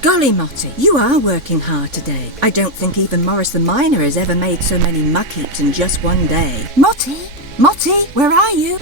Golly, Motty, you are working hard today. I don't think even Morris the Miner has ever made so many muck heaps in just one day. Motty? Motty, where are you?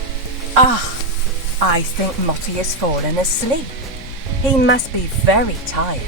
I think Motty has fallen asleep. He must be very tired.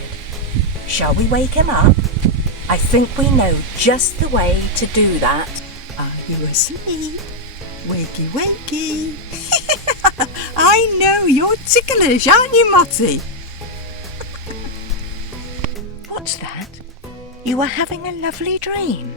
Shall we wake him up? I think we know just the way to do that. Are you asleep? Wakey, wakey. I know, you're ticklish, aren't you, Motty? What's that? You were having a lovely dream.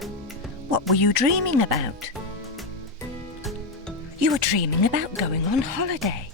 What were you dreaming about? You were dreaming about going on holiday.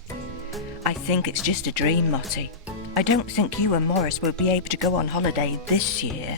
I think it's just a dream, Motty. I don't think you and Morris will be able to go on holiday this year.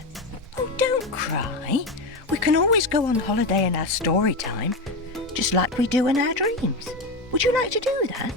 Oh, don't cry. We can always go on holiday in our story time, just like we do in our dreams. Would you like to do that?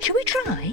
Shall we try?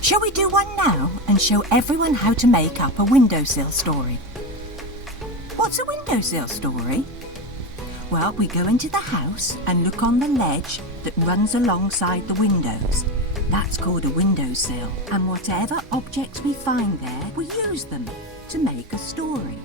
Shall we do one now and show everyone how to make up a windowsill story? What's a windowsill story? Well, we go into the house and look on the ledge that runs alongside the windows. That's called a windowsill. And whatever objects we find there, we use them to make a story.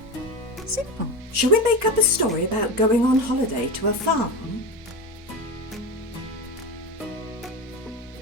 Simple. Shall we make up a story about going on holiday to a farm?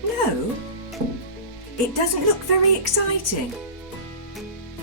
No, it doesn't look very exciting.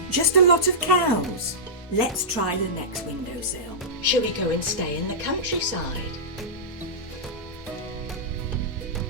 Just a lot of cows. Let's try the next windowsill. Shall we go and stay in the countryside?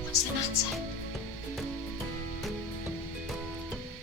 What's the matter?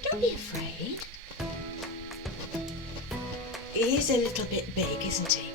Don't be afraid. He is a little bit big, isn't he?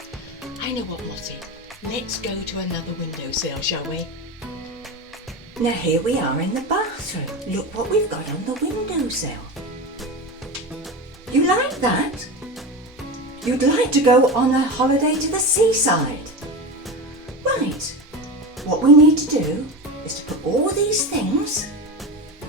I know what, Motty. Let's go to another windowsill, shall we? Now here we are in the bathroom. Look what we've got on the windowsill. You like that? You'd like to go on a holiday to the seaside. Right. What we need to do is to put all these things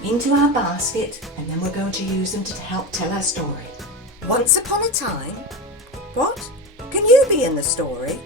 into our basket, and then we're going to use them to help tell our story. Once upon a time. What? Can you be in the story?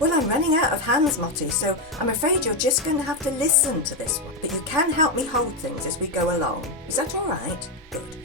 Well, I'm running out of hands, Motty, so I'm afraid you're just going to have to listen to this one. But you can help me hold things as we go along. Is that all right? Good.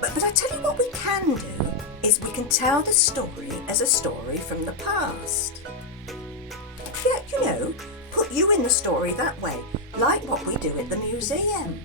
But I tell you what we can do is we can tell the story as a story from the past. Yeah, you know, put you in the story that way, like what we do at the museum.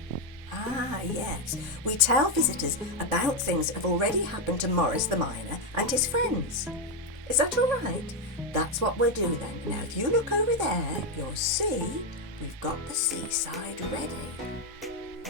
Ah, yes. We tell visitors about things that have already happened to Morris the Miner and his friends. Is that all right? That's what we'll do then. Now, if you look over there, you'll see we've got the seaside ready.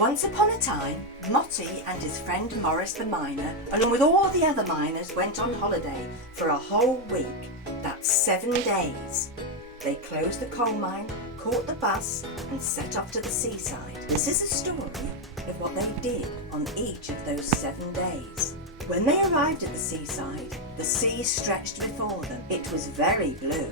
Once upon a time, Motty and his friend Morris the Miner, along with all the other miners, went on holiday for a whole week. That's 7 days. They closed the coal mine, caught the bus, and set off to the seaside. This is a story of what they did on each of those 7 days. When they arrived at the seaside, the sea stretched before them. It was very blue.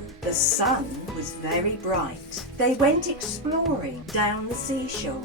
The sun was very bright. They went exploring down the seashore.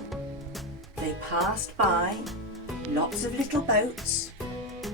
They passed by lots of little boats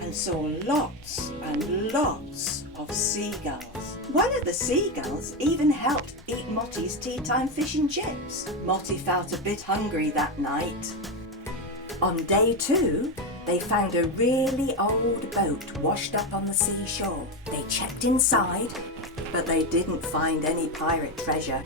and saw lots and lots of seagulls. One of the seagulls even helped eat Motty's tea time fish and chips. Motty felt a bit hungry that night. On day 2, they found a really old boat washed up on the seashore. They checked inside, but they didn't find any pirate treasure.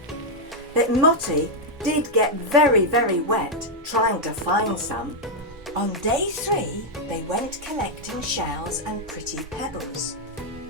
But Motty did get very, very wet trying to find some. On day 3, they went collecting shells and pretty pebbles.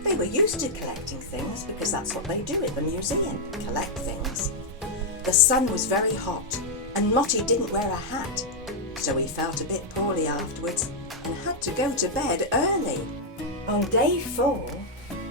They were used to collecting things because that's what they do at the museum, collect things. The sun was very hot and Motty didn't wear a hat, so he felt a bit poorly afterwards and had to go to bed early. On day 4,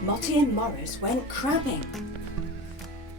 Motty and Morris went crabbing.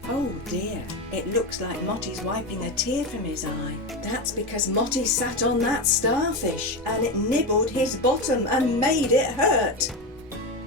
Oh dear, it looks like Motty's wiping a tear from his eye. That's because Motty sat on that starfish and it nibbled his bottom and made it hurt.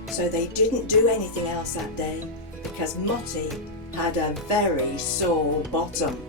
So they didn't do anything else that day because Motty had a very sore bottom.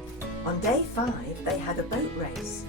On day 5, they had a boat race.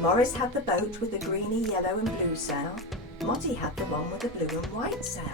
Morris had the boat with the greeny, yellow and blue sail. Motty had the one with the blue and white sail.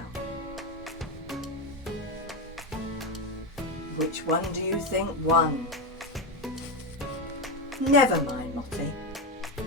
Which one do you think won? Never mind, Motty.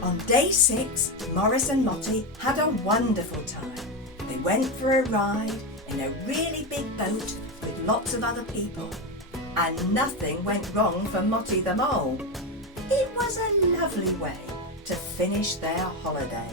On day 6, Morris and Motty had a wonderful time. They went for a ride in a really big boat with lots of other people. And nothing went wrong for Motty the Mole. It was a lovely way to finish their holiday.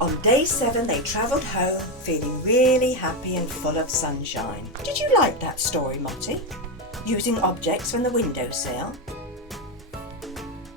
On day 7 they travelled home feeling really happy and full of sunshine. Did you like that story, Motty? Using objects from the windowsill?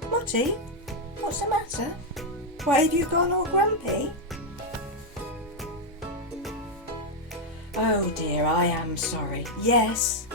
Motty, what's the matter? Why have you gone all grumpy? Oh dear, I am sorry. Yes,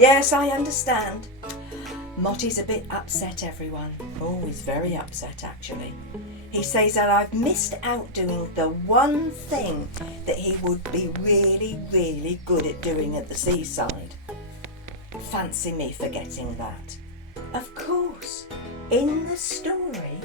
I understand. Motty's a bit upset, everyone. Oh, he's very upset actually. He says that I've missed out doing the one thing that he would be really, really good at doing at the seaside. Fancy me forgetting that. Of course, in the story,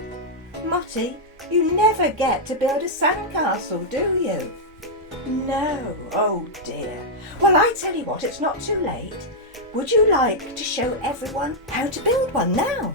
Motty, you never get to build a sandcastle, do you? No, oh dear. Well, I tell you what, it's not too late. Would you like to show everyone how to build one now?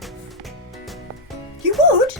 You would?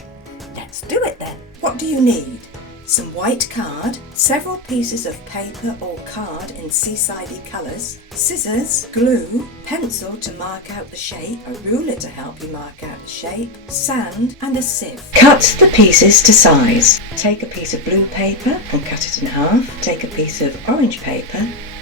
Let's do it then. What do you need? Some white card, several pieces of paper or card in seaside colours, scissors, glue, pencil to mark out the shape, a ruler to help you mark out the shape, sand and a sieve. Cut the pieces to size. Take a piece of blue paper and cut it in half. Take a piece of orange paper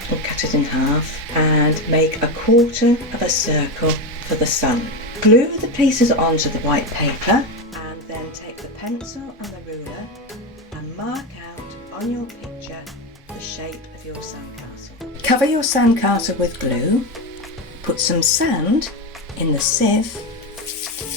and cut it in half and make a quarter of a circle for the sun. Glue the pieces onto the white paper and then take the pencil and the ruler and mark out on your picture the shape of your sandcastle. Cover your sandcastle with glue, put some sand in the sieve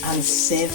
and sieve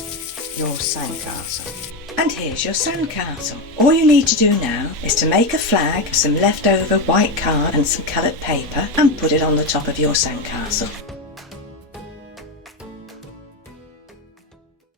your sandcastle. And here's your sandcastle. All you need to do now is to make a flag, some leftover white card and some coloured paper and put it on the top of your sandcastle.